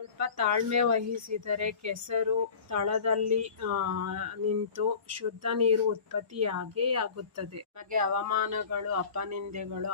ಸ್ವಲ್ಪ ತಾಳ್ಮೆ ವಹಿಸಿದರೆ ಕೆಸರು ತಳದಲ್ಲಿ ನಿಂತು ಶುದ್ಧ ನೀರು ಉತ್ಪತ್ತಿಯಾಗೇ ಆಗುತ್ತದೆ. ನಮಗೆ ಅವಮಾನಗಳು ಅಪನಿಂದೆಗಳು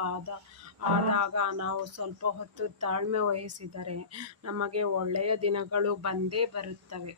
ಆದಾಗ ನಾವು ಸ್ವಲ್ಪ ಹೊತ್ತು ತಾಳ್ಮೆ ವಹಿಸಿದರೆ ನಮಗೆ ಒಳ್ಳೆಯ ದಿನಗಳು ಬಂದೇ ಬರುತ್ತವೆ.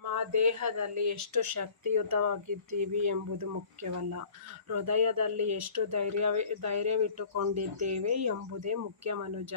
ನಮ್ಮ ದೇಹದಲ್ಲಿ ಎಷ್ಟು ಶಕ್ತಿಯುತವಾಗಿದ್ದೀವಿ ಎಂಬುದು ಮುಖ್ಯವಲ್ಲ, ಹೃದಯದಲ್ಲಿ ಎಷ್ಟು ಧೈರ್ಯವಿಟ್ಟುಕೊಂಡಿದ್ದೇವೆ ಎಂಬುದೇ ಮುಖ್ಯ. ಮನುಜ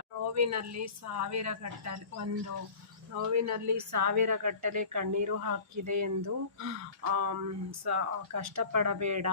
ನೋವಿನಲ್ಲಿ ಸಾವಿರಗಟ್ಟಲೆ ಕಣ್ಣೀರು ಹಾಕಿದೆ ಎಂದು ಕಷ್ಟಪಡಬೇಡ.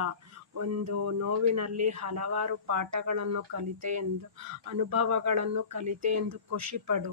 ಒಂದು ನೋವಿನಲ್ಲಿ ಹಲವಾರು ಪಾಠಗಳನ್ನು ಕಲಿತೆ ಎಂದು, ಅನುಭವಗಳನ್ನು ಕಲಿತೆ ಎಂದು ಖುಷಿಪಡು.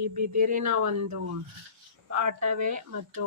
ಈ ಬಿದಿರಿನ ಒಂದು ಪಾಠವೇ ಮತ್ತು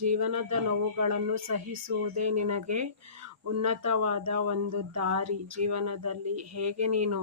ಜೀವನದ ನೋವುಗಳನ್ನು ಸಹಿಸುವುದೇ ನಿನಗೆ ಉನ್ನತವಾದ ಒಂದು ದಾರಿ. ಜೀವನದಲ್ಲಿ ಹೇಗೆ ನೀನು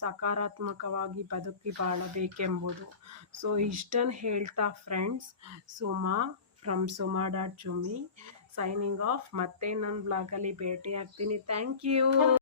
ಸಕಾರಾತ್ಮಕವಾಗಿ ಬದುಕಿ ಬಾಳಬೇಕೆಂಬುದು. ಸೊ ಇಷ್ಟನ್ನು ಹೇಳ್ತಾ ಫ್ರೆಂಡ್ಸ್, ಸುಮಾ ಫ್ರಮ್ ಸುಮಾ.ಜುಮ್ಮಿ ಸೈನಿಂಗ್ ಆಫ್. ಮತ್ತೆ ನನ್ನ ಬ್ಲಾಗಲ್ಲಿ ಭೇಟಿ ಆಗ್ತೀನಿ. Thank you.